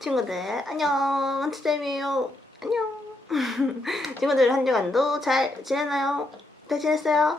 친구들 안녕, 원투잼이에요. 안녕. 친구들 한 주간도 잘 지냈나요? 잘 지냈어요?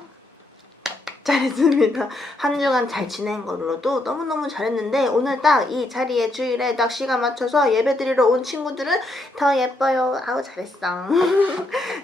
잘했습니다. 한 주간 잘 지낸 걸로도 너무너무 잘했는데 오늘 딱 이 자리에 주일에 딱 시간 맞춰서 예배 드리러 온 친구들은 더 예뻐요. 아우 잘했어.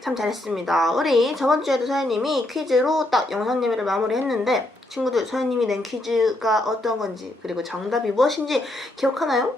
참 잘했습니다. 우리 저번 주에도 서연님이 퀴즈로 딱 영상 예배를 마무리했는데 친구들 서연님이 낸 퀴즈가 어떤 건지 그리고 정답이 무엇인지 기억하나요?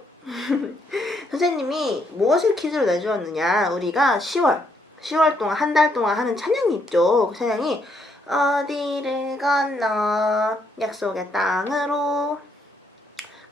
선생님이 무엇을 퀴즈로 내주었느냐, 우리가 10월 동안 한 달 동안 하는 찬양이 있죠. 그 찬양이 어디를 건너 약속의 땅으로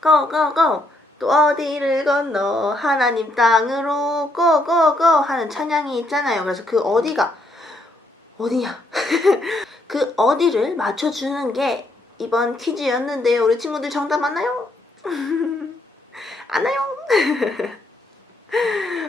고고고, 또 어디를 건너 하나님 땅으로 고고고 하는 찬양이 있잖아요. 그래서 그 어디가 어디냐 그 어디를 맞춰주는 게 이번 퀴즈였는데요. 우리 친구들 정답 맞나요? 아나요?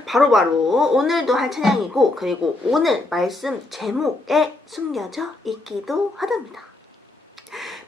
바로 오늘도 할 찬양이고 그리고 오늘 말씀 제목에 숨겨져 있기도 하답니다.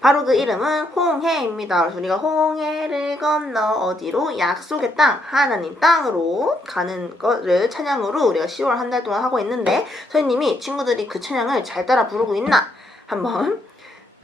바로 그 이름은 홍해입니다. 그래서 우리가 홍해를 건너 어디로? 약속의 땅, 하나님 땅으로 가는 거를 찬양으로 우리가 10월 한 달 동안 하고 있는데 선생님이 친구들이 그 찬양을 잘 따라 부르고 있나 한번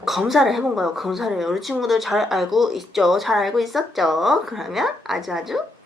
검사를 해본 거예요. 검사를. 우리 친구들 잘 알고 있죠? 잘 알고 있었죠? 그러면 아주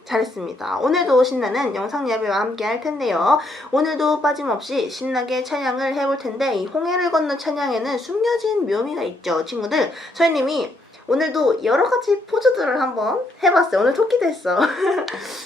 잘했습니다. 오늘도 신나는 영상 예배와 함께 할 텐데요. 오늘도 빠짐없이 신나게 찬양을 해볼 텐데 이 홍해를 건너 찬양에는 숨겨진 묘미가 있죠. 친구들, 서현님이 오늘도 여러 가지 포즈들을 한번 해봤어요. 오늘 토끼도 했어.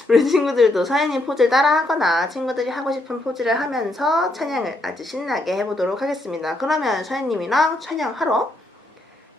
우리 친구들도 서현님 포즈를 따라하거나 친구들이 하고 싶은 포즈를 하면서 찬양을 아주 신나게 해보도록 하겠습니다. 그러면 서현님이랑 찬양하러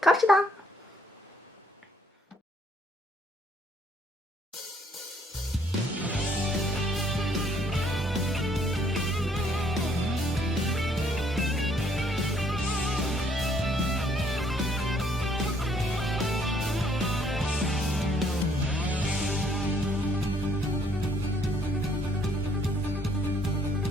갑시다.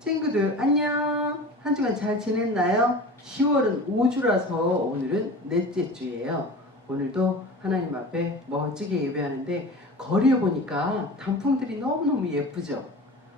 친구들 안녕. 한 한 주간 잘 지냈나요? 10월은 5주라서 오늘은 넷째 주예요. 오늘도 하나님 앞에 멋지게 예배하는데 거리에 보니까 단풍들이 너무너무 예쁘죠?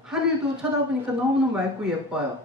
하늘도 쳐다보니까 너무너무 맑고 예뻐요.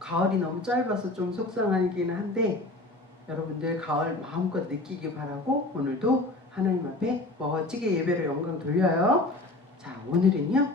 가을이 너무 짧아서 좀 속상하긴 한데 여러분들 가을 마음껏 느끼기 바라고 오늘도 하나님 앞에 멋지게 예배를 영광 돌려요. 자, 오늘은요.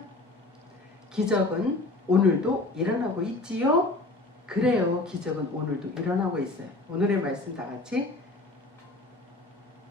기적은 오늘도 일어나고 있지요? 그래요. 기적은 오늘도 일어나고 있어요. 오늘의 말씀 다 같이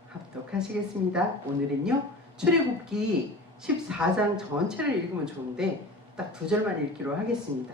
합독하시겠습니다. 오늘은요. 출애굽기 14장 전체를 읽으면 좋은데 딱 2절만 읽기로 하겠습니다.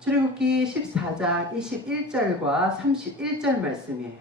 출애굽기 14장 21절과 31절 말씀이에요.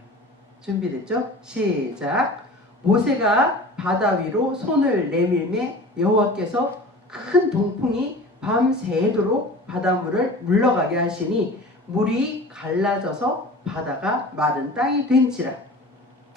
준비됐죠? 시작! 모세가 바다 위로 손을 내밀매 여호와께서 큰 동풍이 밤새도록 바닷물을 물러가게 하시니 물이 갈라져서 바다가 마른 땅이 된지라.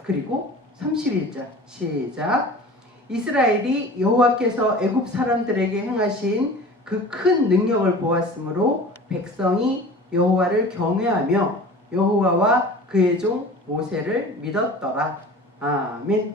그리고 31절 시작! 이스라엘이 여호와께서 애굽 사람들에게 행하신 그 큰 능력을 보았으므로 백성이 여호와를 경외하며 여호와와 그의 종 모세를 믿었더라. 아멘.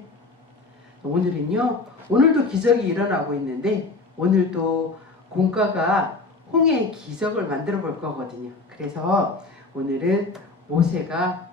오늘은요. 오늘도 기적이 일어나고 있는데 오늘도 공과가 홍해의 기적을 만들어 볼 거거든요. 그래서 오늘은 모세가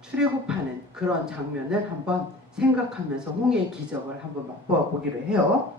출애굽하는 그런 장면을 한번 생각하면서 홍해의 기적을 한번 맛보아 보기로 해요.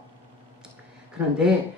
그런데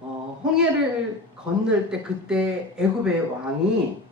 홍해를 건널 때 그때 애굽의 왕이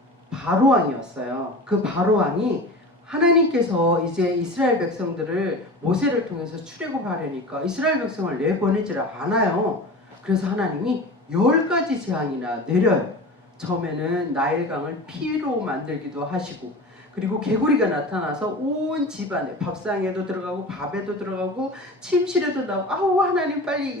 바로 왕이었어요. 그 바로 왕이 하나님께서 이제 이스라엘 백성들을 모세를 통해서 출애굽하려니까 이스라엘 백성을 내보내지를 않아요. 그래서 하나님이 10가지 재앙이나 내려요. 처음에는 나일강을 피로 만들기도 하시고 그리고 개구리가 나타나서 온 집안에 밥상에도 들어가고 밥에도 들어가고 침실에도 나오고 아우 하나님 빨리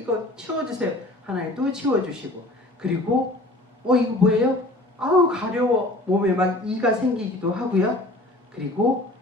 이거 치워주세요. 하나님 또 치워주시고 그리고 이거 뭐예요? 아우 가려워. 몸에 막 이가 생기기도 하고요. 그리고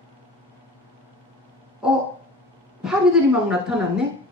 파리들이 막 나타났네.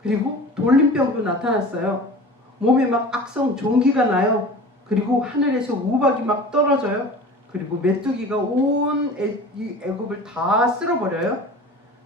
그리고 돌림병도 나타났어요. 몸에 막 악성 종기가 나요. 그리고 하늘에서 우박이 막 떨어져요. 그리고 메뚜기가 온 애굽을 다 쓸어버려요.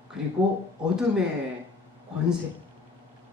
그리고 어둠의 권세,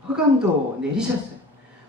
흑암도 내리셨어요.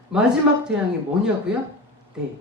마지막 재앙이 뭐냐고요? 네,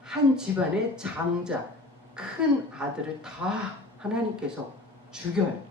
한 집안의 장자, 큰 아들을 다 하나님께서 죽여요.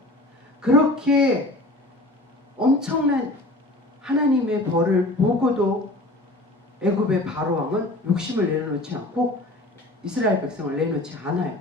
그렇게 엄청난 하나님의 벌을 보고도 애굽의 바로왕은 욕심을 내려놓지 않고 이스라엘 백성을 내놓지 않아요.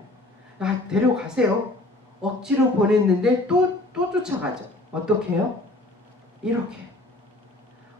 데려가세요. 억지로 보냈는데 또 쫓아가죠. 어떻게 해요? 이렇게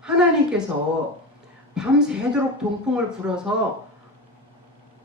하나님께서 밤새도록 동풍을 불어서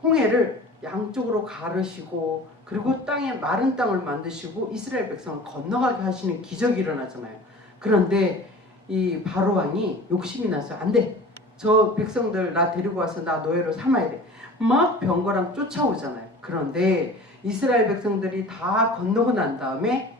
홍해를 양쪽으로 가르시고 그리고 땅에 마른 땅을 만드시고 이스라엘 백성을 건너가게 하시는 기적이 일어나잖아요. 그런데 이 바로왕이 욕심이 났어요. 안 돼. 저 백성들 나 데리고 와서 나 노예로 삼아야 돼. 막 병거랑 쫓아오잖아요. 그런데 이스라엘 백성들이 다 건너고 난 다음에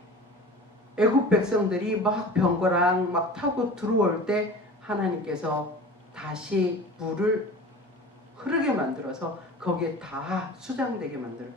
애굽 백성들이 막 병거랑 막 타고 들어올 때 하나님께서 다시 물을 흐르게 만들어서 거기에 다 수장되게 만들어요.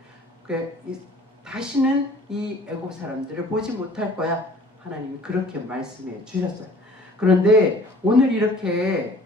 다시는 이 애굽 사람들을 보지 못할 거야. 하나님이 그렇게 말씀해 주셨어요. 그런데 오늘 이렇게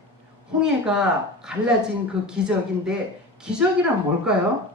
홍해가 갈라진 그 기적인데 기적이란 뭘까요?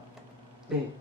네,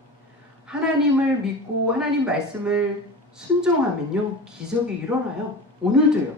하나님을 믿고 하나님 말씀을 순종하면요 기적이 일어나요. 오늘도요.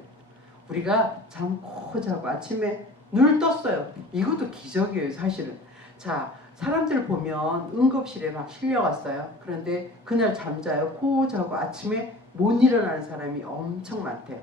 우리가 잠고 자고 아침에 눈을 떴어요. 이것도 기적이에요. 사실은. 자, 사람들 보면 응급실에 막 실려갔어요. 그런데 그날 잠자요. 코 자고 아침에 못 일어나는 사람이 엄청 많대요.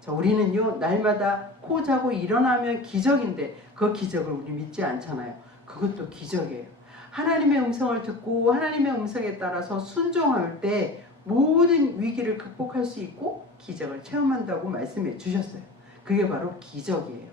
자, 우리는요 날마다 코 자고 일어나면 기적인데 그 기적을 우리 믿지 않잖아요. 그것도 기적이에요. 하나님의 음성을 듣고 하나님의 음성에 따라서 순종할 때 모든 위기를 극복할 수 있고 기적을 체험한다고 말씀해 주셨어요. 그게 바로 기적이에요.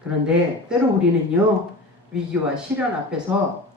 그런데 때로 우리는요 위기와 시련 앞에서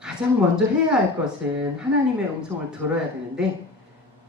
가장 먼저 해야 할 것은 하나님의 음성을 들어야 되는데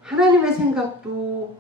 하나님의 생각도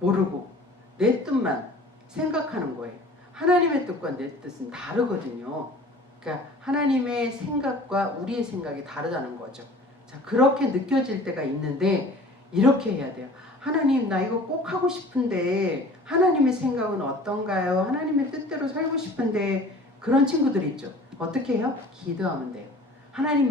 모르고 내 뜻만 생각하는 거예요. 하나님의 뜻과 내 뜻은 다르거든요. 그러니까 하나님의 생각과 우리의 생각이 다르다는 거죠. 자, 그렇게 느껴질 때가 있는데 이렇게 해야 돼요. 하나님, 나 이거 꼭 하고 싶은데 하나님의 생각은 어떤가요? 하나님의 뜻대로 살고 싶은데, 그런 친구들 있죠. 어떻게 해요? 기도하면 돼요. 하나님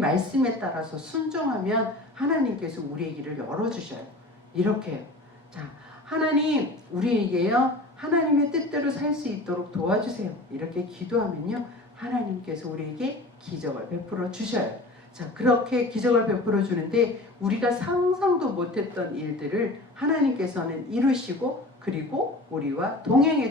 말씀에 따라서 순종하면 하나님께서 우리의 길을 열어주셔요. 이렇게 해요. 자, 하나님 우리에게요, 하나님의 뜻대로 살 수 있도록 도와주세요. 이렇게 기도하면요, 하나님께서 우리에게 기적을 베풀어 주셔요. 자, 그렇게 기적을 베풀어 주는데 우리가 상상도 못했던 일들을 하나님께서는 이루시고, 그리고 우리와 동행해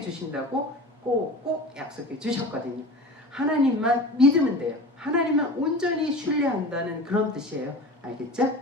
주신다고 꼭 약속해 주셨거든요. 하나님만 믿으면 돼요. 하나님만 온전히 신뢰한다는 그런 뜻이에요. 알겠죠?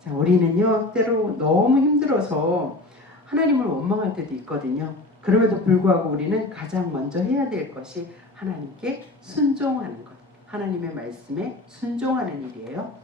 자, 우리는요, 때로 너무 힘들어서 하나님을 원망할 때도 있거든요. 그럼에도 불구하고 우리는 가장 먼저 해야 될 것이 하나님께 순종하는 것. 하나님의 말씀에 순종하는 일이에요.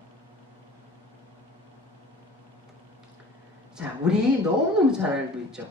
자, 우리 너무너무 잘 알고 있죠.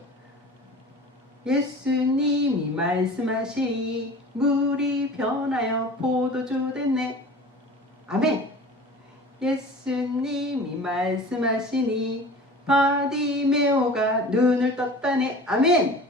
예수님이 말씀하시니 물이 변하여 포도주 됐네. 아멘. 예수님이 말씀하시니 바디메오가 눈을 떴다네. 아멘.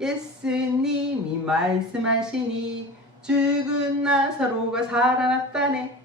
예수님이 말씀하시니 죽은 나사로가 살아났다네.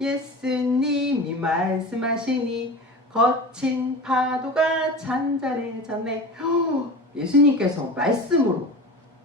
예수님이 말씀하시니 거친 파도가 잔잔해졌네. 예수님께서 말씀으로,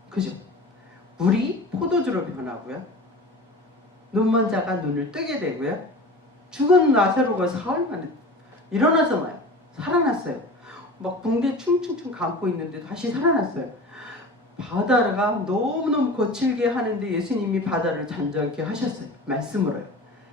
그죠? 물이 포도주로 변하고요, 눈먼 자가 눈을 뜨게 되고요, 죽은 나사로가 사흘 만에 일어나서 살아났어요. 막 붕대 충충충 감고 있는데 다시 살아났어요. 바다가 너무너무 거칠게 하는데 예수님이 바다를 잔잔케 하셨어요. 말씀으로요.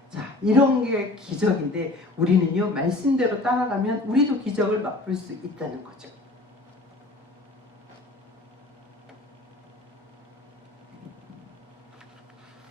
자, 이런 게 기적인데 우리는요, 말씀대로 따라가면 우리도 기적을 맛볼 수 있다는 거죠.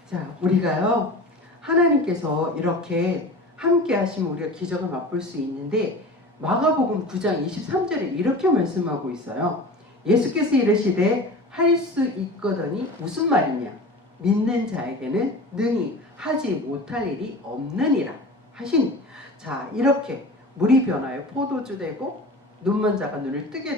자, 우리가요, 하나님께서 이렇게 함께 하시면 우리가 기적을 맛볼 수 있는데, 마가복음 9장 23절에 이렇게 말씀하고 있어요. 예수께서 이르시되 할 수 있거더니 무슨 말이냐? 믿는 자에게는 능히 하지 못할 일이 없느니라 하시니. 자, 이렇게 물이 변하여 포도주 되고, 눈먼 자가 눈을 뜨게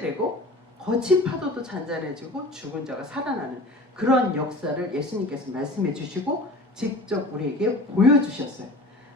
되고, 거친 파도도 잔잔해지고, 죽은 자가 살아나는 그런 역사를 예수님께서 말씀해 주시고 직접 우리에게 보여주셨어요.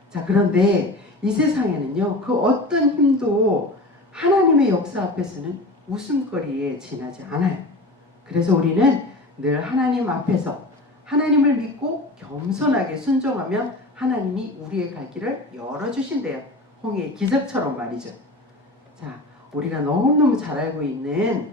자, 그런데 이 세상에는요, 그 어떤 힘도 하나님의 역사 앞에서는 웃음거리에 지나지 않아요. 그래서 우리는 늘 하나님 앞에서 하나님을 믿고 겸손하게 순종하면 하나님이 우리의 갈 길을 열어주신대요. 홍해의 기적처럼 말이죠. 자, 우리가 너무너무 잘 알고 있는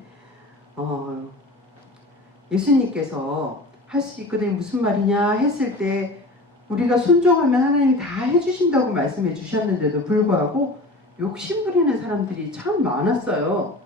예수님께서 할 수 있거든요. 무슨 말이냐 했을 때 우리가 순종하면 하나님이 다 해주신다고 말씀해 주셨는데도 불구하고 욕심 부리는 사람들이 참 많았어요.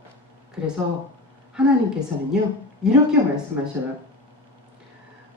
그래서 하나님께서는요, 이렇게 말씀하셔요.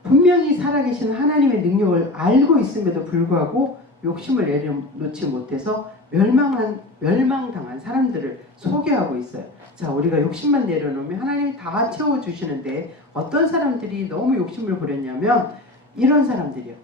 분명히 살아계신 하나님의 능력을 알고 있음에도 불구하고 욕심을 내려놓지 못해서 멸망당한 사람들을 소개하고 있어요. 자, 우리가 욕심만 내려놓으면 하나님이 다 채워주시는데 어떤 사람들이 너무 욕심을 부렸냐면 이런 사람들이요.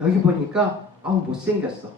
여기 보니까 못생겼어.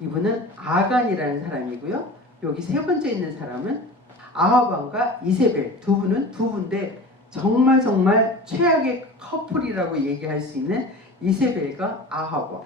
이분은 아간이라는 사람이고요. 여기 세 번째 있는 사람은 아하방과 이세벨, 두 분인데 정말 최악의 커플이라고 얘기할 수 있는 이세벨과 아하방,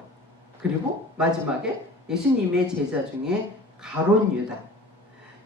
그리고 마지막에 예수님의 제자 중에 가룟 유다.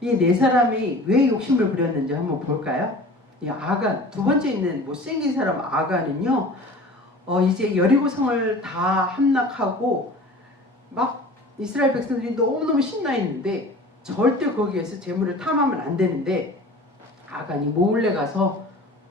이 네 사람이 왜 욕심을 부렸는지 한번 볼까요? 이 아간, 두 번째 있는 못생긴 사람 아간은요, 이제 여리고성을 다 함락하고 막 이스라엘 백성들이 너무너무 신나 있는데 절대 거기에서 재물을 탐하면 안 되는데 아간이 몰래 가서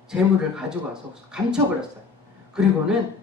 재물을 가져가서 감춰버렸어요. 그리고는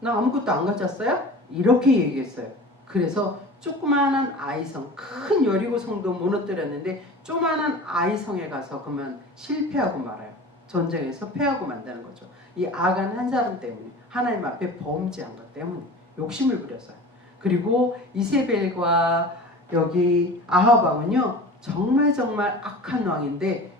나 아무것도 안 가졌어요? 이렇게 얘기했어요. 그래서 조그마한 아이성, 큰 여리고성도 무너뜨렸는데 조그마한 아이성에 가서 그러면 실패하고 말아요. 전쟁에서 패하고 만다는 거죠. 이 아간 한 사람 때문에, 하나님 앞에 범죄한 것 때문에 욕심을 부렸어요. 그리고 이세벨과 여기 아하방은요, 정말 악한 왕인데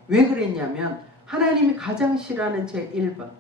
왜 그랬냐면 하나님이 가장 싫어하는 제 1번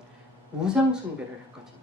우상 숭배를 했거든요.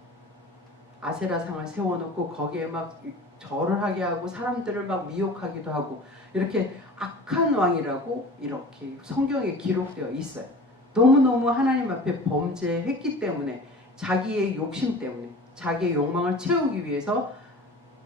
아세라상을 세워놓고 거기에 막 절을 하게 하고 사람들을 막 미혹하기도 하고 이렇게 악한 왕이라고 이렇게 성경에 기록되어 있어요. 너무너무 하나님 앞에 범죄했기 때문에 자기의 욕심 때문에 자기의 욕망을 채우기 위해서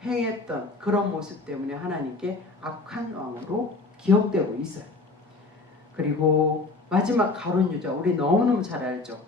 행했던 그런 모습 때문에 하나님께 악한 왕으로 기억되고 있어요. 그리고 마지막 가룟 유다, 우리 너무너무 잘 알죠.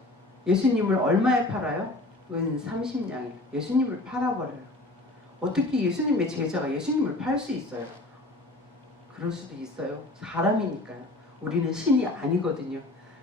예수님을 얼마에 팔아요? 은 30냥이에요. 예수님을 팔아버려요. 어떻게 예수님의 제자가 예수님을 팔 수 있어요? 그럴 수도 있어요. 사람이니까요. 우리는 신이 아니거든요.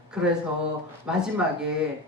그래서 마지막에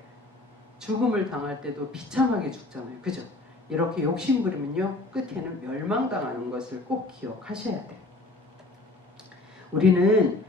죽음을 당할 때도 비참하게 죽잖아요. 그죠? 이렇게 욕심 부리면요, 끝에는 멸망당하는 것을 꼭 기억하셔야 돼요. 우리는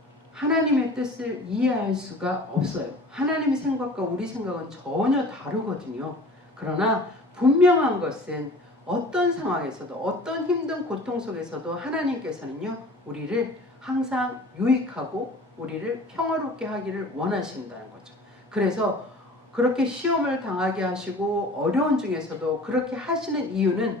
하나님의 뜻을 이해할 수가 없어요. 하나님의 생각과 우리 생각은 전혀 다르거든요. 그러나 분명한 것은 어떤 상황에서도 어떤 힘든 고통 속에서도 하나님께서는요, 우리를 항상 유익하고 우리를 평화롭게 하기를 원하신다는 거죠. 그래서 그렇게 시험을 당하게 하시고 어려운 중에서도 그렇게 하시는 이유는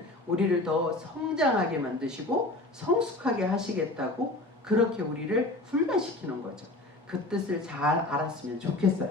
우리를 더 성장하게 만드시고 성숙하게 하시겠다고 그렇게 우리를 훈련시키는 거죠. 그 뜻을 잘 알았으면 좋겠어요.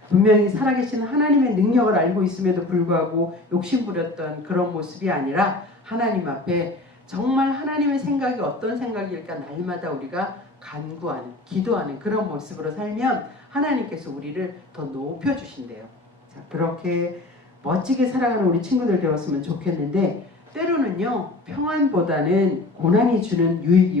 분명히 살아계신 하나님의 능력을 알고 있음에도 불구하고 욕심부렸던 그런 모습이 아니라 하나님 앞에 정말 하나님의 생각이 어떤 생각일까 날마다 우리가 간구하는, 기도하는 그런 모습으로 살면 하나님께서 우리를 더 높여주신대요. 자, 그렇게 멋지게 살아가는 우리 친구들 되었으면 좋겠는데, 때로는요, 평안보다는 고난이 주는 유익이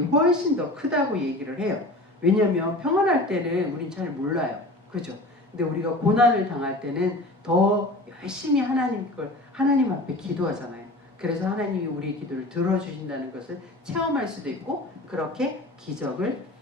훨씬 더 크다고 얘기를 해요. 왜냐하면 평안할 때는 우린 잘 몰라요. 그죠? 근데 우리가 고난을 당할 때는 더 열심히 하나님 앞에 기도하잖아요. 그래서 하나님이 우리의 기도를 들어주신다는 것을 체험할 수도 있고, 그렇게 기적을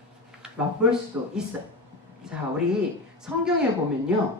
맛볼 수도 있어요. 자, 우리 성경에 보면요,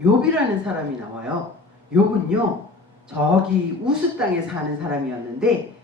욥이라는 사람이 나와요. 욥은요, 저기 우스 땅에 사는 사람이었는데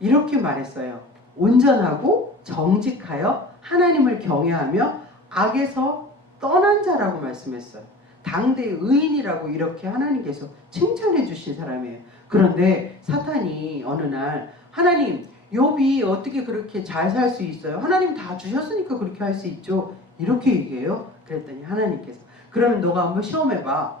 이렇게 말했어요. 온전하고 정직하여 하나님을 경외하며 악에서 떠난 자라고 말씀했어요. 당대의 의인이라고 이렇게 하나님께서 칭찬해 주신 사람이에요. 그런데 사탄이 어느 날, 하나님, 욥이 어떻게 그렇게 잘 살 수 있어요? 하나님 다 주셨으니까 그렇게 할 수 있죠. 이렇게 얘기해요. 그랬더니 하나님께서, 그러면 너가 한번 시험해봐.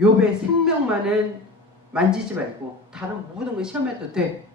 욥의 생명만은 만지지 말고 다른 모든 걸 시험해도 돼.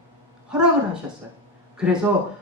허락을 하셨어요. 그래서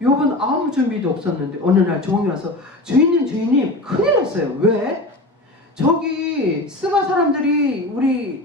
욥은 아무 준비도 없었는데 어느 날 종이 와서, 주인님 큰일 났어요. 왜? 저기 스바 사람들이 우리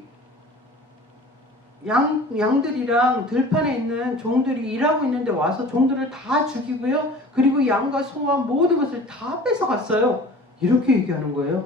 양들이랑 들판에 있는 종들이 일하고 있는데 와서 종들을 다 죽이고요, 그리고 양과 소와 모든 것을 다 뺏어갔어요. 이렇게 얘기하는 거예요.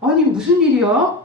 아니 무슨 일이야?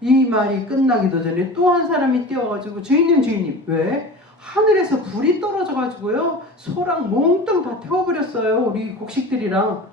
이 말이 끝나기도 전에 또 한 사람이 뛰어가지고, 주인님 왜? 하늘에서 불이 떨어져가지고요, 소랑 몽땅 다 태워버렸어요. 우리 곡식들이랑.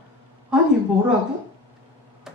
아니 뭐라고?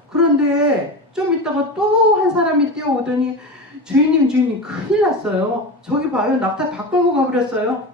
그런데 좀 있다가 또 한 사람이 뛰어오더니, 주인님 큰일 났어요. 저기 봐요, 낙타 다 끌고 가버렸어요.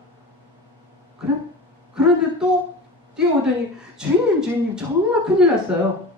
그런데 또 뛰어오더니, 주인님 정말 큰일 났어요.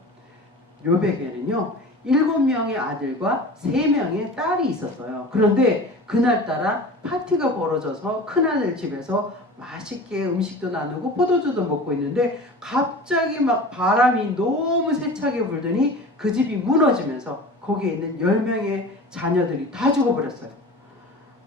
욥에게는요 7명의 아들과 3명의 딸이 있었어요. 그런데 그날따라 파티가 벌어져서 큰아들 집에서 맛있게 음식도 나누고 포도주도 먹고 있는데, 갑자기 막 바람이 너무 세차게 불더니 그 집이 무너지면서 거기에 있는 10명의 자녀들이 다 죽어버렸어요.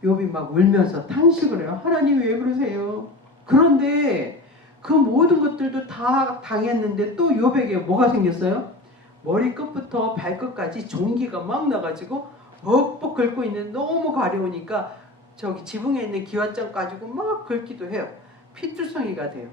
욥이 막 울면서 탄식을 해요. 하나님 왜 그러세요? 그런데 그 모든 것들도 다 당했는데 또 욥에게 뭐가 생겼어요? 머리끝부터 발끝까지 종기가 막 나가지고 벅벅 긁고 있는, 너무 가려우니까 저기 지붕에 있는 기왓장 가지고 막 긁기도 해요. 피투성이가 돼요.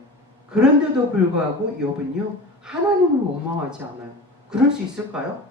그런데도 불구하고 욥은요 하나님을 원망하지 않아요. 그럴 수 있을까요?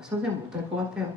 선생님 못할 것 같아요.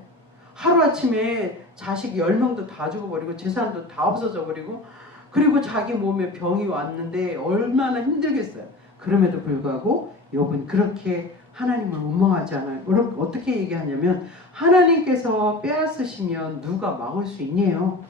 하루아침에 자식 10명도 다 죽어버리고 재산도 다 없어져 버리고, 그리고 자기 몸에 병이 왔는데 얼마나 힘들겠어요. 그럼에도 불구하고 욥은 그렇게 하나님을 원망하지 않아요. 어떻게 얘기하냐면, 하나님께서 빼앗으시면 누가 막을 수 있냐요.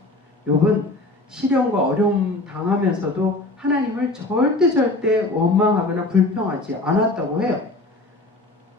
욥은 시련과 어려움 당하면서도 하나님을 절대 원망하거나 불평하지 않았다고 해요.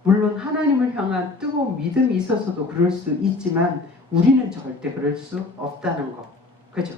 물론 하나님을 향한 뜨거운 믿음이 있어서도 그럴 수 있지만 우리는 절대 그럴 수 없다는 거. 그죠?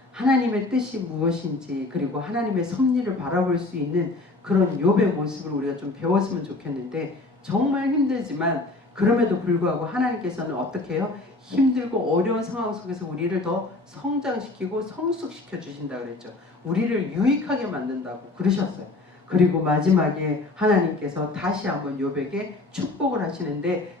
하나님의 뜻이 무엇인지 그리고 하나님의 섭리를 바라볼 수 있는 그런 욥의 모습을 우리가 좀 배웠으면 좋겠는데 정말 힘들지만 그럼에도 불구하고 하나님께서는 어떻게 해요? 힘들고 어려운 상황 속에서 우리를 더 성장시키고 성숙시켜 주신다 그랬죠. 우리를 유익하게 만든다고 그러셨어요. 그리고 마지막에 하나님께서 다시 한번 욥에게 축복을 하시는데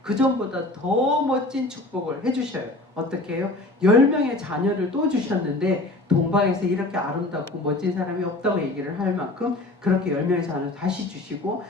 그 전보다 더 멋진 축복을 해주셔요. 어떻게 해요? 10명의 자녀를 또 주셨는데 동방에서 이렇게 아름답고 멋진 사람이 없다고 얘기를 할 만큼 그렇게 10명의 자녀를 다시 주시고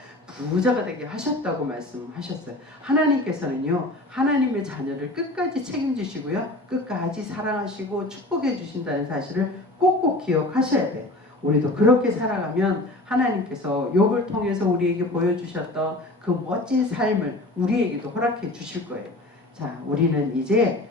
부자가 되게 하셨다고 말씀하셨어요. 하나님께서는요, 하나님의 자녀를 끝까지 책임지시고요, 끝까지 사랑하시고 축복해 주신다는 사실을 꼭꼭 기억하셔야 돼요. 우리도 그렇게 살아가면 하나님께서 욥을 통해서 우리에게 보여주셨던 그 멋진 삶을 우리에게도 허락해 주실 거예요. 자, 우리는 이제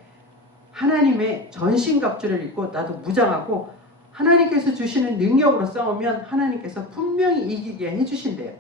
하나님의 전신갑주를 입고 나도 무장하고 하나님께서 주시는 능력으로 싸우면 하나님께서 분명히 이기게 해주신대요.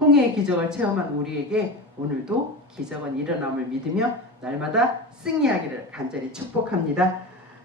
홍해의 기적을 체험한 우리에게 오늘도 기적은 일어남을 믿으며 날마다 승리하기를 간절히 축복합니다.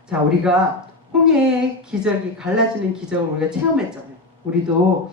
자, 우리가 홍해의 기적이 갈라지는 기적을 우리가 체험했잖아요. 우리도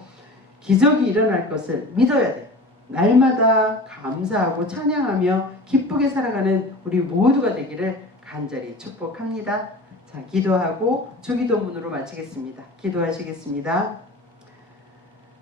기적이 일어날 것을 믿어야 돼. 날마다 감사하고 찬양하며 기쁘게 살아가는 우리 모두가 되기를 간절히 축복합니다. 자, 기도하고 주기도문으로 마치겠습니다. 기도하시겠습니다.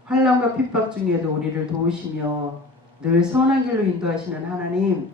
환난과 핍박 중에도 우리를 도우시며 늘 선한 길로 인도하시는 하나님,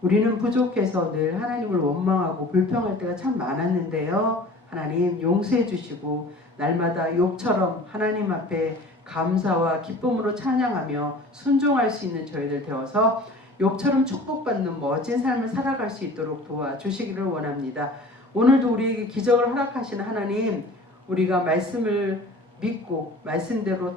우리는 부족해서 늘 하나님을 원망하고 불평할 때가 참 많았는데요. 하나님 용서해 주시고 날마다 욥처럼 하나님 앞에 감사와 기쁨으로 찬양하며 순종할 수 있는 저희들 되어서 욥처럼 축복받는 멋진 삶을 살아갈 수 있도록 도와주시기를 원합니다. 오늘도 우리에게 기적을 허락하시는 하나님, 우리가 말씀을 믿고 말씀대로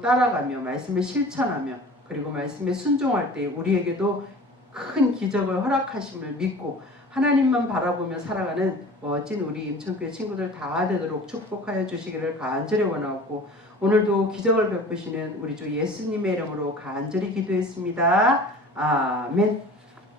따라가며 말씀을 실천하며 그리고 말씀에 순종할 때 우리에게도 큰 기적을 허락하심을 믿고 하나님만 바라보며 살아가는 멋진 우리 임천교회 친구들 다 되도록 축복하여 주시기를 간절히 원하고 오늘도 기적을 베푸시는 우리 주 예수님의 이름으로 간절히 기도했습니다. 아멘.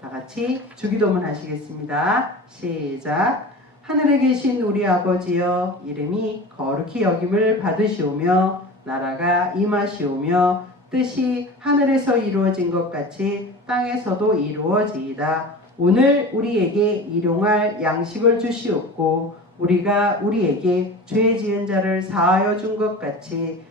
다 같이 주기도문 하시겠습니다. 시작. 하늘에 계신 우리 아버지여, 이름이 거룩히 여김을 받으시오며 나라가 임하시오며 뜻이 하늘에서 이루어진 것 같이 땅에서도 이루어지이다. 오늘 우리에게 일용할 양식을 주시옵고 우리가 우리에게 죄 지은 자를 사하여 준 것 같이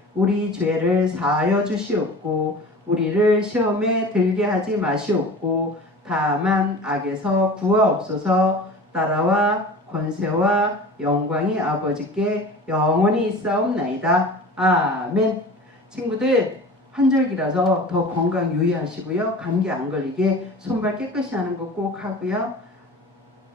우리 죄를 사하여 주시옵고 우리를 시험에 들게 하지 마시옵고 다만 악에서 구하옵소서. 나라와 권세와 영광이 아버지께 영원히 있사옵나이다. 아멘. 친구들, 환절기라서 더 건강 유의하시고요. 감기 안 걸리게 손발 깨끗이 하는 거 꼭 하고요.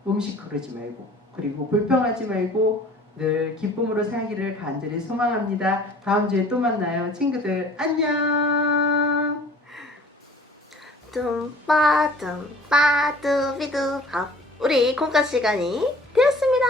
음식 그러지 말고 그리고 불평하지 말고 늘 기쁨으로 살기를 간절히 소망합니다. 다음 주에 또 만나요. 친구들 안녕. 둠빠 두비두밥, 우리 콩가 시간이 되었습니다.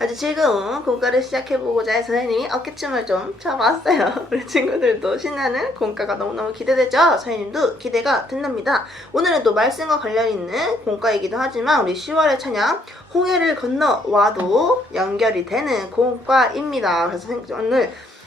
아주 즐거운 콩가를 시작해보고자 해서 선생님이 어깨춤을 좀 춰봤어요. 우리 친구들도 신나는 콩가가 너무너무 기대되죠? 선생님도 기대가 된답니다. 오늘은 또 말씀과 관련 있는 콩가이기도 하지만 우리 10월의 찬양 홍해를 건너와도 연결이 되는 콩가입니다.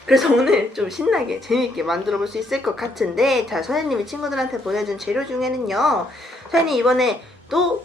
그래서 오늘 좀 신나게 재미있게 만들어 볼 수 있을 것 같은데, 자, 선생님이 친구들한테 보내준 재료 중에는요, 선생님 이번에 또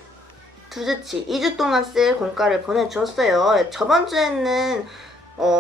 2주치, 2주 동안 쓸 공과를 보내주었어요. 저번 주에는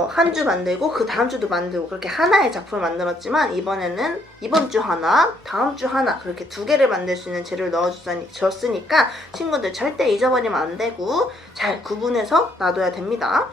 한 주 만들고 그 다음 주도 만들고 그렇게 하나의 작품을 만들었지만 이번에는 이번 주 하나, 다음 주 하나 그렇게 2개를 만들 수 있는 재료를 넣어줬으니까 친구들 절대 잊어버리면 안 되고 잘 구분해서 놔둬야 됩니다.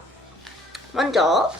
먼저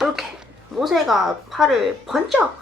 이렇게 모세가 팔을 번쩍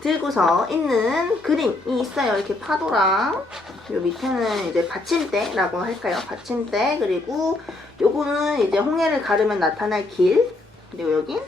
들고서 있는 그림이 있어요. 이렇게 파도랑 요 밑에는 이제 받침대라고 할까요? 받침대. 그리고 요거는 이제 홍해를 가르면 나타날 길. 그리고 여긴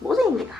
모세입니다.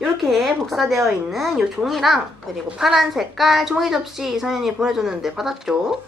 이렇게 복사되어 있는 요 종이랑 그리고 파란 색깔 종이 접시 선생님이 보내줬는데 받았죠?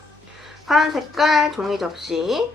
파란 색깔 종이 접시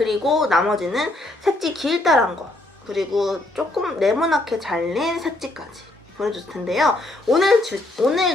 그리고 나머지는 색지 길다란 거, 그리고 조금 네모나게 잘린 색지까지 보내줄 텐데요. 오늘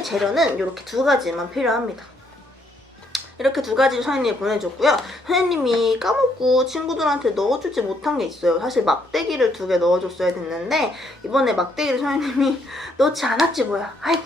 재료는 이렇게 두 가지만 필요합니다. 이렇게 두 가지를 선생님이 보내줬고요. 선생님이 까먹고 친구들한테 넣어주지 못한 게 있어요. 사실 막대기를 2개 넣어줬어야 됐는데 이번에 막대기를 선생님이 넣지 않았지 뭐야. 아이고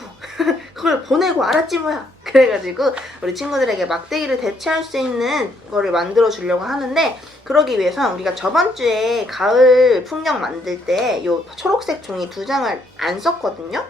그걸 보내고 알았지 뭐야. 그래가지고 우리 친구들에게 막대기를 대체할 수 있는 거를 만들어 주려고 하는데, 그러기 위해서 우리가 저번 주에 가을 풍경 만들 때 요 초록색 종이 2장을 안 썼거든요.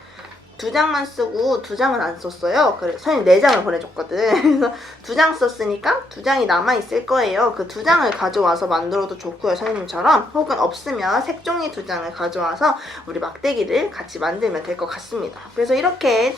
2장만 쓰고 2장은 안 썼어요. 그래서 선생님 4장을 보내줬거든. 그래서 2장 썼으니까 2장이 남아있을 거예요. 그 2장을 가져와서 만들어도 좋고요. 선생님처럼. 혹은 없으면 색종이 2장을 가져와서 우리 막대기를 같이 만들면 될 것 같습니다. 그래서 이렇게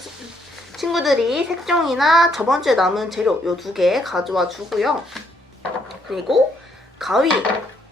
친구들이 색종이나 저번 주에 남은 재료 요 2개 가져와 주고요. 그리고 가위,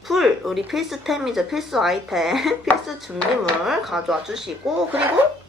풀, 우리 필수템이죠. 필수 아이템, 필수 준비물 가져와 주시고, 그리고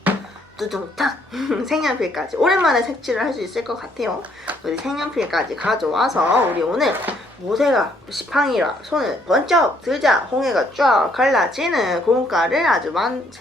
두둥탁 색연필까지. 오랜만에 색칠을 할 수 있을 것 같아요. 우리 색연필까지 가져와서 우리 오늘 모세가 지팡이라 손을 번쩍 들자 홍해가 쫙 갈라지는 공가를 아주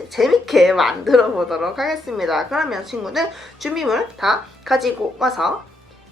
재밌게 만들어 보도록 하겠습니다. 그러면 친구들 준비물 다 가지고 와서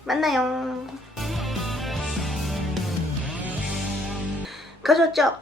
만나요. 가져왔죠?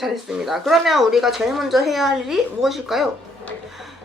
잘했습니다. 그러면 우리가 제일 먼저 해야 할 일이 무엇일까요?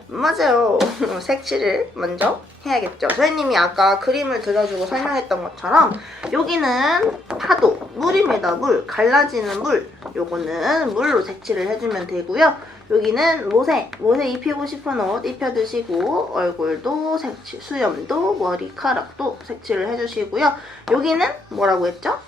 맞아요. 색칠을 먼저 해야겠죠. 선생님이 아까 그림을 들어주고 설명했던 것처럼 여기는 파도, 물입니다. 물, 갈라지는 물. 요거는 물로 색칠을 해주면 되고요. 여기는 모세 입히고 싶은 옷 입혀주시고, 얼굴도 색칠, 수염도, 머리카락도 색칠을 해주시고요. 여기는 뭐라고 했죠?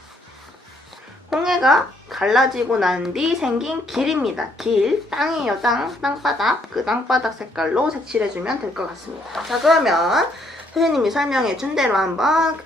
홍해가 갈라지고 난 뒤 생긴 길입니다. 길, 땅이에요. 땅바닥. 그 땅바닥 색깔로 색칠해주면 될 것 같습니다. 자, 그러면 선생님이 설명해준 대로 한번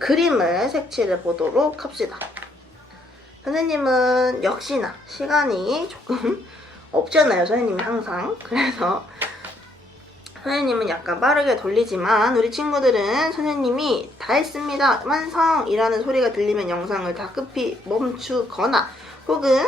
그림을 색칠해 보도록 합시다. 선생님은 역시나 시간이 조금 없잖아요. 선생님이 항상. 그래서 선생님은 약간 빠르게 돌리지만 우리 친구들은 선생님이 다 했습니다, 완성! 이라는 소리가 들리면 영상을 다급히 멈추거나, 혹은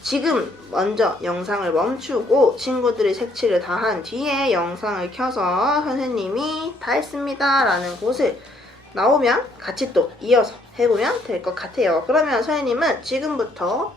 지금 먼저 영상을 멈추고 친구들이 색칠을 다 한 뒤에 영상을 켜서 선생님이 다 했습니다 라는 곳을 나오면 같이 또 이어서 해보면 될 것 같아요. 그러면 선생님은 지금부터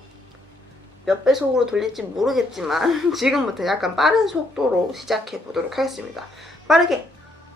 몇 배속으로 돌릴지 모르겠지만 지금부터 약간 빠른 속도로 시작해 보도록 하겠습니다. 빠르게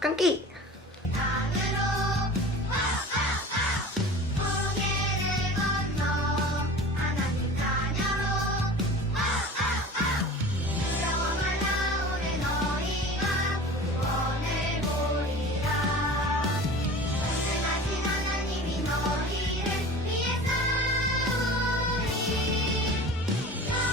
감기!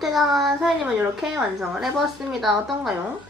짜잔! 선생님은 이렇게 완성을 해보았습니다. 어떤가요?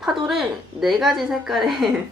파도를 4가지 색깔의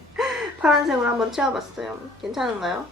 파란색으로 한번 채워봤어요. 괜찮은가요?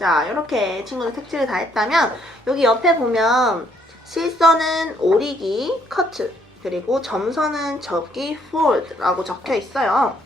자, 이렇게 친구들 색칠을 다 했다면 여기 옆에 보면 실선은 오리기, 커트, 그리고 점선은 접기, fold라고 적혀 있어요.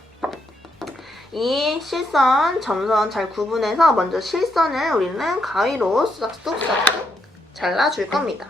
이 실선, 점선 잘 구분해서 먼저 실선을 우리는 가위로 쏙쏙 잘라줄 겁니다.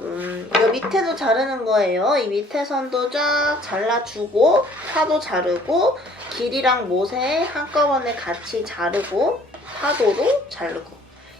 이 밑에도 자르는 거예요. 이 밑에 선도 쫙 잘라주고, 파도 자르고, 길이랑 모세 한꺼번에 같이 자르고, 파도도 자르고.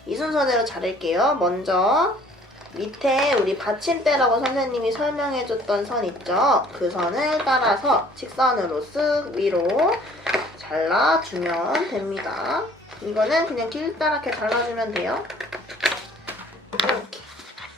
이 순서대로 자를게요. 먼저 밑에 우리 받침대라고 선생님이 설명해줬던 선 있죠? 그 선을 따라서 직선으로 쓱 위로 잘라주면 됩니다. 이거는 그냥 길다랗게 잘라주면 돼요. 이렇게.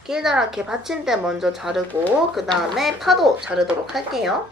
길다랗게 받침대 먼저 자르고 그 다음에 파도 자르도록 할게요.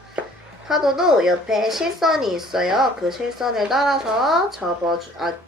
파도도 옆에 실선이 있어요. 그 실선을 따라서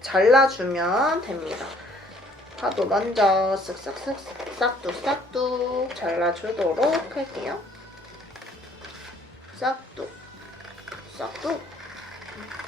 잘라주면 됩니다. 파도 먼저 쓱쓱쓱 싹둑 잘라주도록 할게요. 싹둑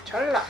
잘라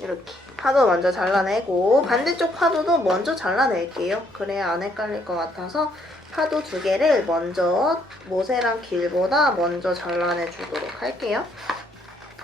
이렇게 파도 먼저 잘라내고 반대쪽 파도도 먼저 잘라낼게요. 그래야 안 헷갈릴 것 같아서 파도 2개를 먼저 모세랑 길보다 먼저 잘라내 주도록 할게요.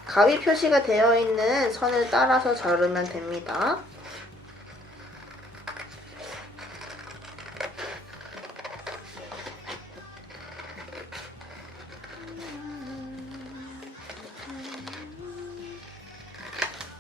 가위 표시가 되어 있는 선을 따라서 자르면 됩니다.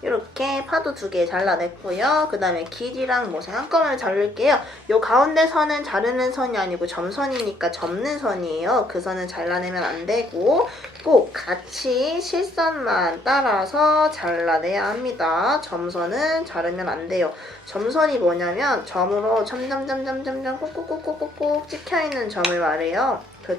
이렇게 파도 2개 잘라냈고요. 그 다음에 길이랑 모세 한꺼번에 자를게요. 요 가운데 선은 자르는 선이 아니고 점선이니까 접는 선이에요. 그 선은 잘라내면 안 되고 꼭 같이 실선만 따라서 잘라내야 합니다. 점선은 자르면 안 돼요. 점선이 뭐냐면 점으로 점점점점점점 꼭꼭꼭꼭꼭 찍혀있는 점을 말해요. 그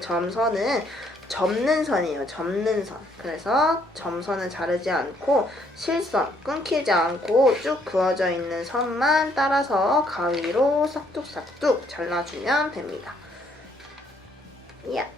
점선은 접는 선이에요. 접는 선. 그래서 점선을 자르지 않고 실선, 끊기지 않고 쭉 그어져 있는 선만 따라서 가위로 싹둑싹둑 잘라주면 됩니다. 야.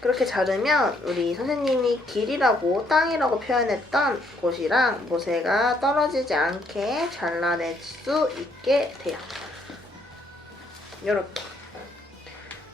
그렇게 자르면 우리 선생님이 길이라고 땅이라고 표현했던 곳이랑 모세가 떨어지지 않게 잘라낼 수 있게 돼요.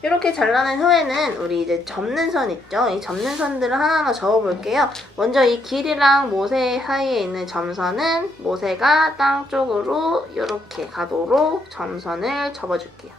이렇게 잘라낸 후에는 우리 이제 접는 선 있죠? 이 접는 선들을 하나하나 접어볼게요. 먼저 이 길이랑 모세 사이에 있는 점선은 모세가 땅 쪽으로 이렇게 가도록 점선을 접어줄게요.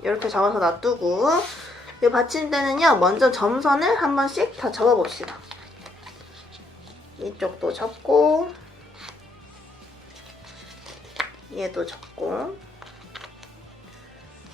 이렇게 접어서 놔두고 이 받침대는요. 먼저 점선을 한 번씩 다 접어봅시다. 이쪽도 접고 얘도 접고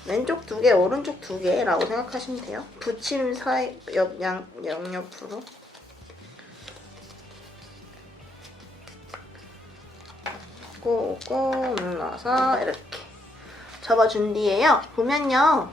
왼쪽 2개, 오른쪽 2개라고 생각하시면 돼요. 붙임 사이 양옆으로 꾹꾹 눌러서 이렇게 접어준 뒤에요. 보면요.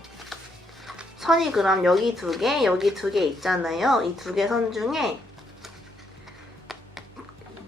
선이 그럼 여기 2개, 여기 2개 있잖아요. 이 2개 선 중에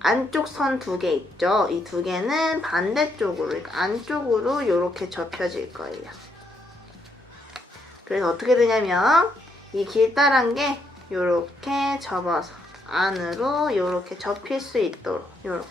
안쪽 선 2개 있죠. 이 2개는 반대쪽으로, 그러니까 안쪽으로 이렇게 접혀질 거예요. 그래서 어떻게 되냐면 이 길다란 게 이렇게 접어서 안으로 이렇게 접힐 수 있도록 이렇게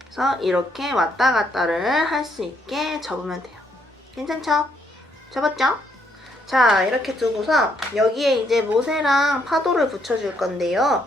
그래서 이렇게 왔다 갔다를 할 수 있게 접으면 돼요. 괜찮죠? 접었죠? 자, 이렇게 두고서 여기에 이제 모세랑 파도를 붙여줄 건데요.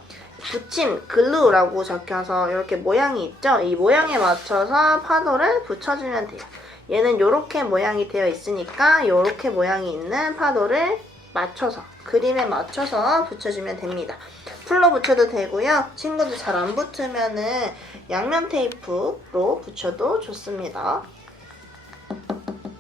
붙임, 글루라고 적혀서 이렇게 모양이 있죠? 이 모양에 맞춰서 파도를 붙여주면 돼요. 얘는 이렇게 모양이 되어 있으니까 이렇게 모양이 있는 파도를 맞춰서, 그림에 맞춰서 붙여주면 됩니다. 풀로 붙여도 되고요. 친구들 잘 안 붙으면은 양면 테이프로 붙여도 좋습니다.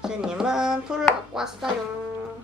선생님은 풀을 갖고 왔어요.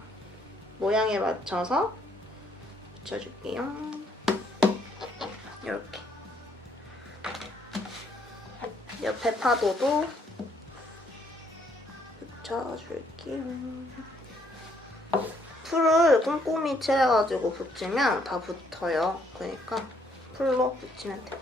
모양에 맞춰서 붙여줄게요. 이렇게. 옆에 파도도 붙여줄게요. 풀을 꼼꼼히 칠해가지고 붙이면 다 붙어요. 그러니까 풀로 붙이면 돼요.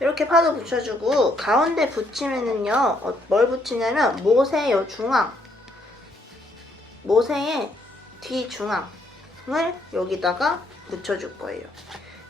이렇게 파도 붙여주고 가운데 붙이면은요, 뭘 붙이냐면 모세 요 중앙, 모세의 뒤 중앙을 여기다가 붙여줄 거예요.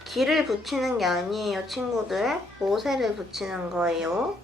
길을 붙이는 게 아니에요, 친구들. 모세를 붙이는 거예요.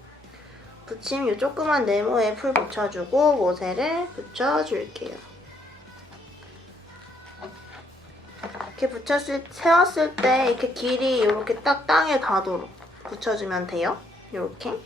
붙임 요 조그만 네모에 풀 붙여주고 모세를 붙여줄게요. 이렇게 세웠을 때 이렇게 길이 이렇게 딱 땅에 닿도록 붙여주면 돼요. 이렇게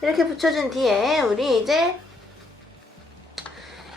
붙여준 뒤에 우리 이제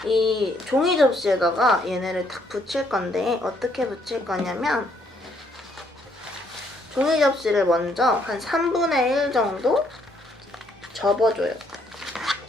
이 종이 접시에다가 얘네를 딱 붙일 건데 어떻게 붙일 거냐면 종이 접시를 먼저 한 3분의 1 정도 접어줘요.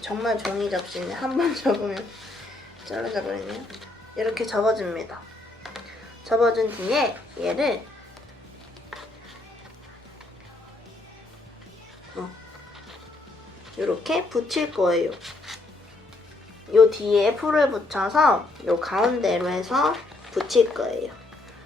정말 종이 접시네. 한 번 접으면 잘라져 버리네요. 이렇게 접어줍니다. 접어준 뒤에 얘를 이렇게 붙일 거예요. 요 뒤에 풀을 붙여서 요 가운데로 해서 붙일 거예요.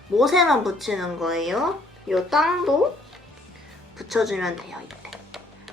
못에만 붙이는 거예요. 요 땅도 붙여주면 돼요. 이때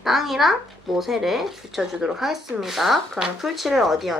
땅이랑 모세를 붙여주도록 하겠습니다. 그러면 풀칠을 어디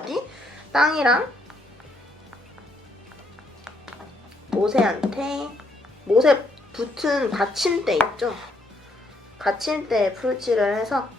땅이랑 모세한테 못에 붙은 받침대 있죠? 받침대에 풀칠을 해서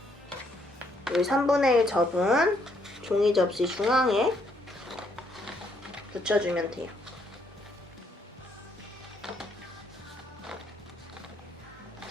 여기 3분의 1 접은 종이 접시 중앙에 붙여주면 돼요.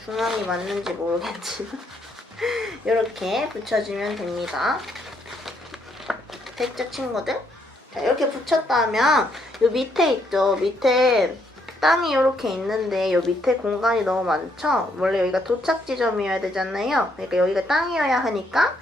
중앙이 맞는지 모르겠지만 이렇게 붙여주면 됩니다. 됐죠, 친구들? 자, 이렇게 붙였다면 요 밑에 있죠? 밑에 땅이 이렇게 있는데 요 밑에 공간이 너무 많죠? 원래 여기가 도착 지점이어야 되잖아요. 그러니까 여기가 땅이어야 하니까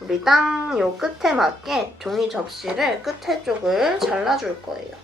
우리 땅 요 끝에 맞게 종이 접시를 끝에 쪽을 잘라줄 거예요.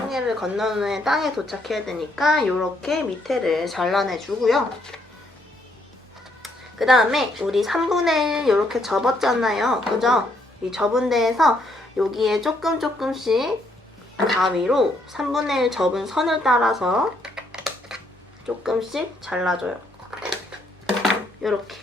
홍해를 건넌 후에 땅에 도착해야 되니까 이렇게 밑에를 잘라내주고요. 그 다음에 우리 3분의 1 이렇게 접었잖아요. 그죠? 이 접은 데에서 여기에 조금씩 가위로 3분의 1 접은 선을 따라서 조금씩 잘라줘요. 이렇게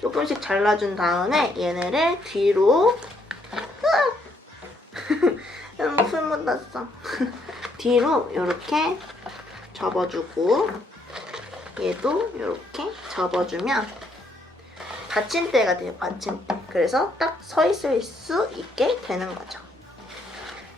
조금씩 잘라준 다음에 얘네를 뒤로 풀 묻었어. 뒤로 이렇게 접어주고 얘도 이렇게 접어주면 받침대가 돼요. 받침대. 그래서 딱 서 있을 수 있게 되는 거죠.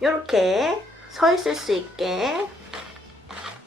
이렇게 서 있을 수 있게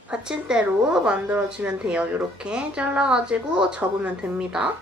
받침대로 만들어주면 돼요. 이렇게 잘라가지고 접으면 됩니다.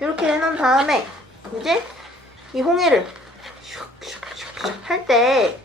이렇게 해놓은 다음에 이제 이 홍해를 할 때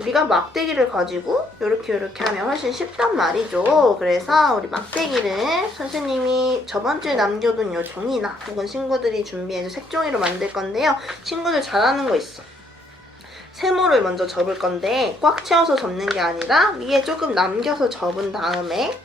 우리가 막대기를 가지고 이렇게 하면 훨씬 쉽단 말이죠. 그래서 우리 막대기를 선생님이 저번 주에 남겨둔 요 종이나 혹은 친구들이 준비해서 색종이로 만들 건데요. 친구들 잘하는 거 있어. 세모를 먼저 접을 건데 꽉 채워서 접는 게 아니라 위에 조금 남겨서 접은 다음에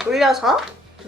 돌려서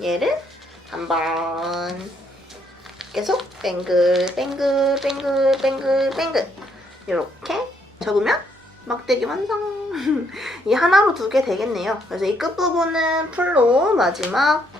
얘를 한번 계속 뱅글 이렇게 접으면 막대기 완성! 이 하나로 2개 되겠네요. 그래서 이 끝부분은 풀로 마지막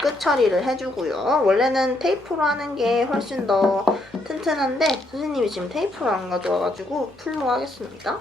끝 처리를 해주고요. 원래는 테이프로 하는 게 훨씬 더 튼튼한데 선생님이 지금 테이프를 안 가져와가지고 풀로 하겠습니다.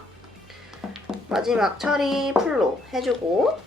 마지막 처리 풀로 해주고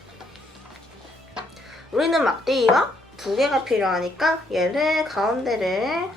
우리는 막대기가 2개가 필요하니까 얘를 가운데를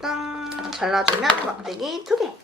땅 잘라주면 막대기 2개.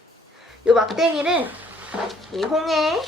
이 막대기를 이 홍해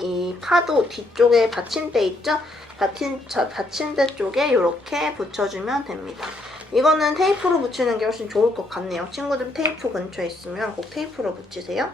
이 파도 뒤쪽에 받침대 있죠? 받침대 쪽에 이렇게 붙여주면 됩니다. 이거는 테이프로 붙이는 게 훨씬 좋을 것 같네요. 친구들 테이프 근처에 있으면 꼭 테이프로 붙이세요.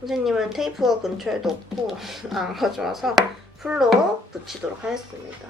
선생님은 테이프가 근처에도 없고 안 가져와서 풀로 붙이도록 하겠습니다.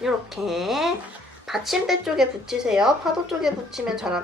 이렇게 받침대 쪽에 붙이세요. 파도 쪽에 붙이면 잘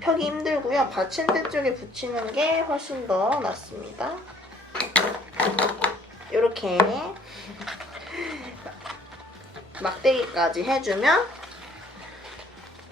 펴기 힘들고요. 받침대 쪽에 붙이는 게 훨씬 더 낫습니다. 이렇게 막대기까지 해주면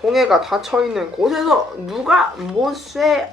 홍해가 닫혀있는 곳에서 누가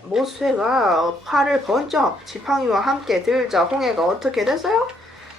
모쇠가 팔을 번쩍 지팡이와 함께 들자 홍해가 어떻게 됐어요?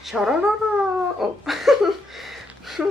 샤라라라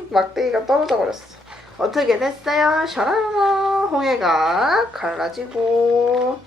막대기가 떨어져 버렸어. 어떻게 됐어요? 샤라라라 홍해가 갈라지고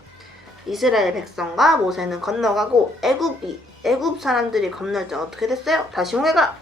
이스라엘 백성과 모세는 건너가고 애굽 사람들이 건널 때 어떻게 됐어요? 다시 홍해가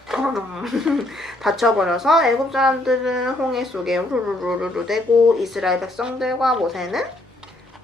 닫혀버려서 애굽 사람들은 홍해 속에 우르르르르 되고 이스라엘 백성들과 모세는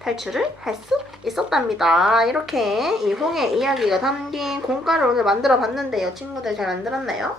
탈출을 할 수 있었답니다. 이렇게 이 홍해 이야기가 담긴 공과를 오늘 만들어 봤는데요. 친구들 잘 만들었나요?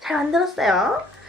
잘 만들었어요.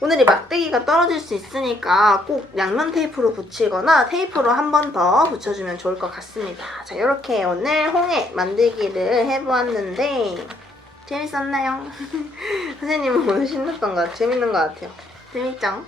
오늘 이 막대기가 떨어질 수 있으니까 꼭 양면 테이프로 붙이거나 테이프로 한 번 더 붙여주면 좋을 것 같습니다. 자, 이렇게 오늘 홍해 만들기를 해보았는데 재밌었나요? 선생님은 오늘 신났던 것 같아요. 재밌는 것 같아요. 재밌죠?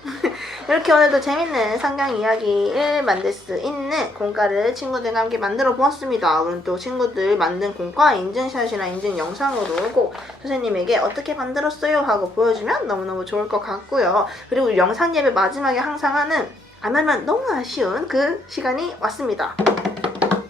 이렇게 오늘도 재밌는 성경 이야기를 만들 수 있는 공과를 친구들과 함께 만들어 보았습니다. 오늘 또 친구들 만든 공과 인증샷이나 인증 영상으로 꼭 선생님에게 어떻게 만들었어요 하고 보여주면 너무너무 좋을 것 같고요. 그리고 영상 예배 마지막에 항상 하는 안 하면 너무 아쉬운 그 시간이 왔습니다.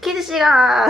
퀴즈 시간!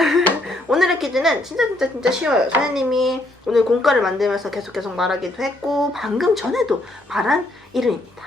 오늘의 퀴즈는 진짜 쉬워요. 선생님이 오늘 공과를 만들면서 계속 말하기도 했고 방금 전에도 말한 이름입니다.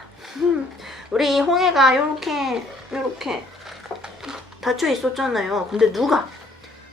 우리 홍해가 요렇게 닫혀 있었잖아요. 근데 누가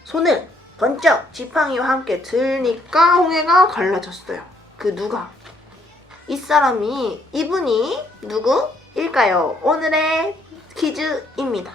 손을 번쩍 지팡이와 함께 들니까 홍해가 갈라졌어요. 그 누가? 이 사람이 이분이 누구일까요? 오늘의 퀴즈입니다.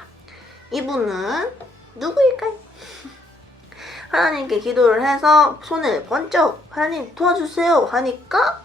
이분은 누구일까요? 하나님께 기도를 해서 손을 번쩍 하나님 도와주세요 하니까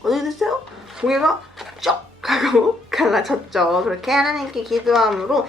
어떻게 됐어요? 공예가 쩍 하고 갈라졌죠. 그렇게 하나님께 기도함으로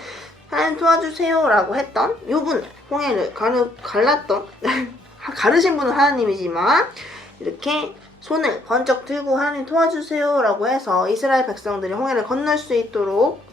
하나님 도와주세요 라고 했던 요분, 홍해를 갈랐던 가르신 분은 하나님이지만 이렇게 손을 번쩍 들고 하나님 도와주세요 라고 해서 이스라엘 백성들이 홍해를 건널 수 있도록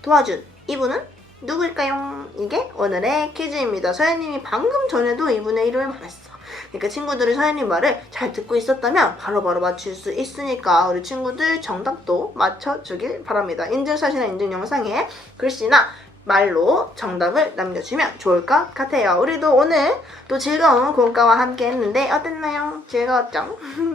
도와준 이분은 누구일까요? 이게 오늘의 퀴즈입니다. 서현님이 방금 전에도 이분의 이름을 말했어. 그러니까 친구들이 서현님 말을 잘 듣고 있었다면 바로바로 맞출 수 있으니까 우리 친구들 정답도 맞춰주길 바랍니다. 인증샷이나 인증 영상에 글씨나 말로 정답을 남겨주면 좋을 것 같아요. 우리도 오늘 또 즐거운 공과와 함께 했는데 어땠나요? 즐거웠죠?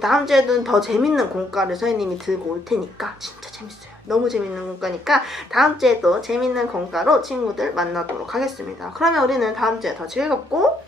다음 주에는 더 재밌는 공과를 서현님이 들고 올 테니까 진짜 재밌어요. 너무 재밌는 공과니까 다음 주에도 재밌는 공과로 친구들 만나도록 하겠습니다. 그러면 우리는 다음 주에 더 즐겁고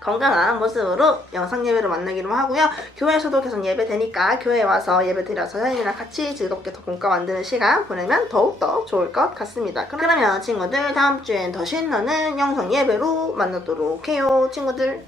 건강한 모습으로 영상 예배로 만나기로 하고요. 교회에서도 계속 예배 되니까 교회에 와서 예배 드려서 선생님이랑 같이 즐겁게 더 공과 만드는 시간 보내면 더욱더 좋을 것 같습니다. 그러면 친구들 다음 주엔 더 신나는 영상 예배로 만나도록 해요. 친구들